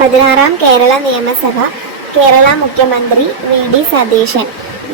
16ാം കേരള നിയമസഭ. കേരള മുഖ്യമന്ത്രി വി.ഡി. സതീശൻ.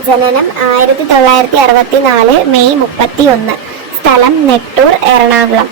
ജനനം 1964 മെയ് 31. സ്ഥലം നെട്ടൂർ, എറണാകുളം.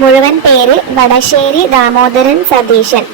മുഴുവൻ പേര് വടശ്ശേരി ദാമോദരൻ സതീശൻ.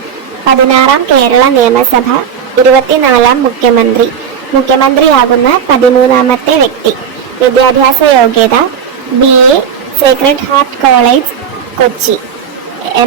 16ാം കേരള നിയമസഭ. 24ാം മുഖ്യമന്ത്രി. മുഖ്യമന്ത്രിയാകുന്ന 13ാമത്തെ വ്യക്തി. വിദ്യാഭ്യാസ യോഗ്യത BA Sacred heart college, Kochi.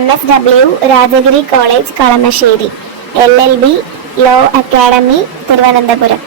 MSW Rajagiri college, Kalamassery. LLB law academy, Thiruvananthapuram.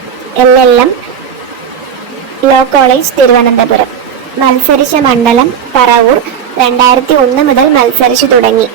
LLM law college, Thiruvananthapuram. മത്സരിച്ച മണ്ഡലം പറവൂർ. 2001 മുതൽ മത്സരിച്ചു തുടങ്ങി.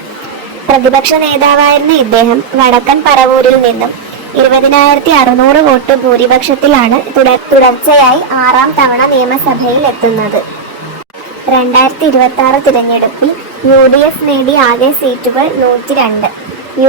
പ്രതിപക്ഷ നേതാവായിരുന്ന ഇദ്ദേഹം വടക്കൻ പറവൂരിൽ നിന്നും 20,600 വോട്ട് ഭൂരിപക്ഷത്തിലാണ് തുടർച്ചയായി 6ാം തവണ നിയമസഭയിൽ എത്തുന്നത്. 2026 തിരഞ്ഞെടുപ്പിൽ UDF നേടിയ ആകെ സീറ്റുകൾ 102.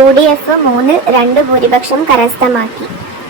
UDF 3-2 ഭൂരിപക്ഷം കരസ്ഥമാക്കി.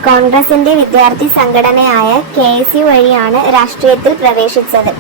കോൺഗ്രസിന്റെ വിദ്യാർത്ഥി സംഘടനയായ KSU വഴിയാണ് രാഷ്ട്രീയത്തിൽ പ്രവേശിച്ചത്.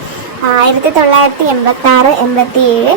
1986-87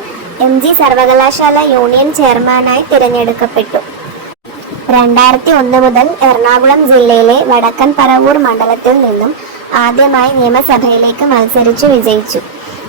MG സർവകലാശാല യൂണിയൻ ചെയർമാനായി തിരഞ്ഞെടുക്കപ്പെട്ടു. 2001 മുതൽ എറണാകുളം ജില്ലയിലെ വടക്കൻ പറവൂർ മണ്ഡലത്തിൽ നിന്നും ആദ്യമായി നിയമസഭയിലേക്ക് മത്സരിച്ചു വിജയിച്ചു.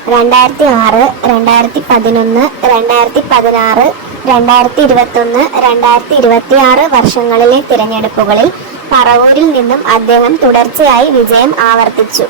2006, 2011, 2016, 2021, 2026 വർഷങ്ങളിലെ തിരഞ്ഞെടുപ്പുകളിൽ പറവൂരിൽ നിന്നും അദ്ദേഹം തുടർച്ചയായി വിജയം ആവർത്തിച്ചു.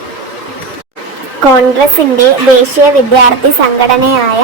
കോൺഗ്രസിന്റെ ദേശീയ വിദ്യാർത്ഥി സംഘടനയായ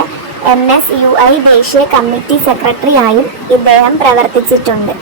NSUI ദേശീയ കമ്മിറ്റി സെക്രട്ടറിയായും ഇദ്ദേഹം പ്രവർത്തിച്ചിട്ടുണ്ട്.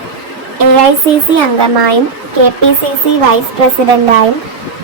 AICC അംഗമായും KPCC വൈസ് പ്രസിഡന്റായും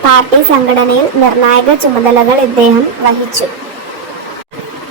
പാർട്ടി സംഘടനയിൽ നിർണായക ചുമതലകൾ ഇദ്ദേഹം വഹിച്ചു.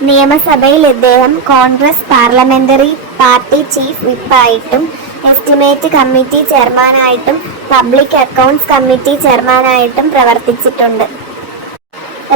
നിയമസഭയിൽ ഇദ്ദേഹം കോൺഗ്രസ് പാർലമെന്ററി പാർട്ടി ചീഫ് വിപ്പായിട്ടും എസ്റ്റിമേറ്റ് കമ്മിറ്റി ചെയർമാനായിട്ടും പബ്ലിക് അക്കൗണ്ട്സ് കമ്മിറ്റി ചെയർമാനായിട്ടും പ്രവർത്തിച്ചിട്ടുണ്ട്.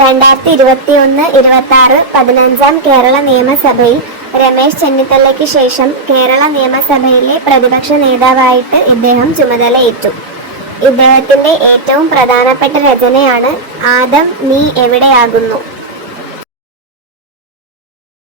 2021-26 15ാം കേരള നിയമസഭയിൽ രമേശ് ചെന്നിത്തലയ്ക്ക് ശേഷം കേരള നിയമസഭയിലെ പ്രതിപക്ഷ നേതാവായിട്ട് ഇദ്ദേഹം ചുമതലയേറ്റു. ഇദ്ദേഹത്തിന്റെ ഏറ്റവും പ്രധാനപ്പെട്ട രചനയാണ് ആദം നീ എവിടെയാകുന്നു.